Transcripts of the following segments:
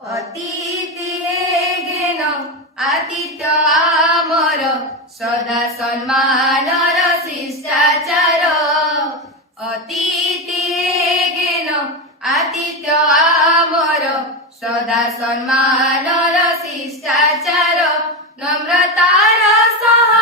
अतिथि घेन आतिथ्य आमर सदा सम्मानर शिष्टाचार अतिथि घेन आतिथ्य आमर सदा सम्मानर शिष्टाचार नम्रतार सह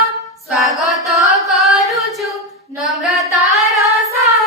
स्वागत करुछु नम्रतार सह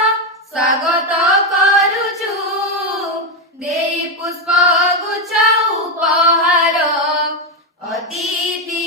स्वागत करुछु देई पुष्प गुच्छ उपहार अतिथि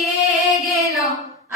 घेन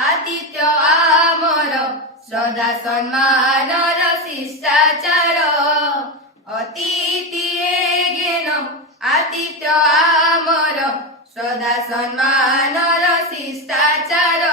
आतिथ्य आमर सदा सम्मानर शिष्टाचार अतिथि घेन आतिथ्य आमर सदा सम्मानर शिष्टाचार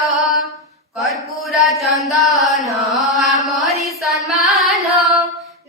कर्पूर चंदन आमरी सम्मान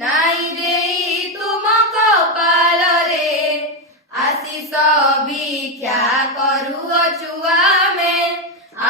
नाई देई तुम कपाल रे आशीष भिक्षा करुअछु आमे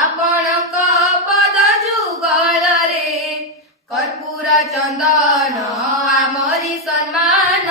आपणक पद जुगल रे कर्पूर चंदन आमरी सम्मान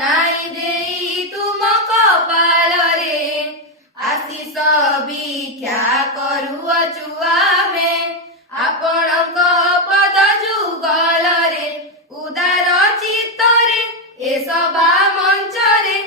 नाई देई तुम कपाल रे आशीष भिक्षा करुअछु आमे आपणक पद जुगल रे उदार चित्तरे ए सभा मंच रे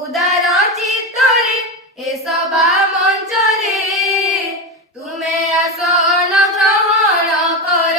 उदार चित्तरे ए सभा मंच रे तुमे आसन ग्रहण कर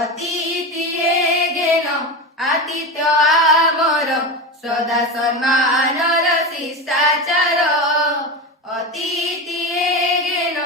अतिथि घेन आतिथ्य आमर सदा सम्मानर शिष्टाचार अतिथि घेन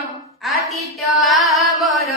आतिथ्य आमर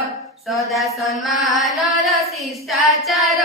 सदा सम्मानर शिष्टाचार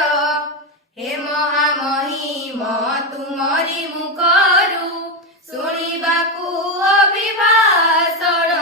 हे महामहिम तुमरी मुखरु शुणिबाकु अभिभाषण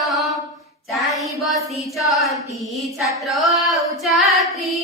चाहि बसिछन्ति छात्र आउ छात्री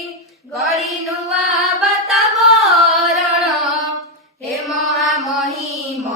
गढी नुआ वातावरण हे महामहिम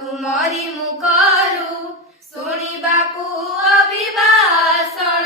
तुमरी मुखरु शुणिबाकु अभिभाषण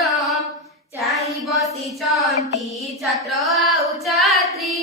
चाहि बसिछन्ति छात्र आउ छात्री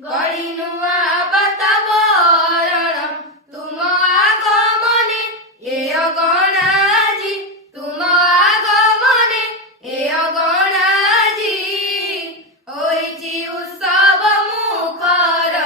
गढी नुआ वातावरण तुम आगमने ए अगणाजी तुम आगमने ए अगणाजी होइछि उत्सव मुखर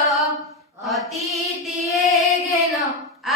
अतिथि घेन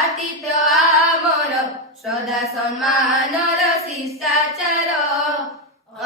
आतिथ्य आमर सदा सम्मानर शिष्टाचार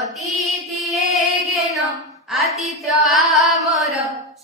अतिथि घेन आतिथ्य आमर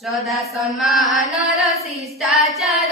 सदा सम्मानर शिष्टाचार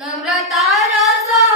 नम्रतार सह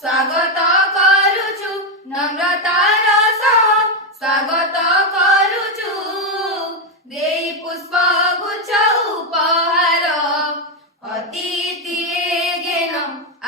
स्वागत करुछु नम्रतार सह स्वागत करुछु देई पुष्प गुच्छ उपहार अतिथि घेन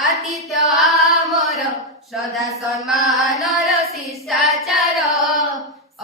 आतिथ्य आमर सदा सम्मानर शिष्टाचार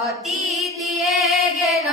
अतिथि घेन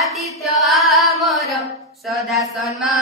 आतिथ्य आमर सदा सम्मान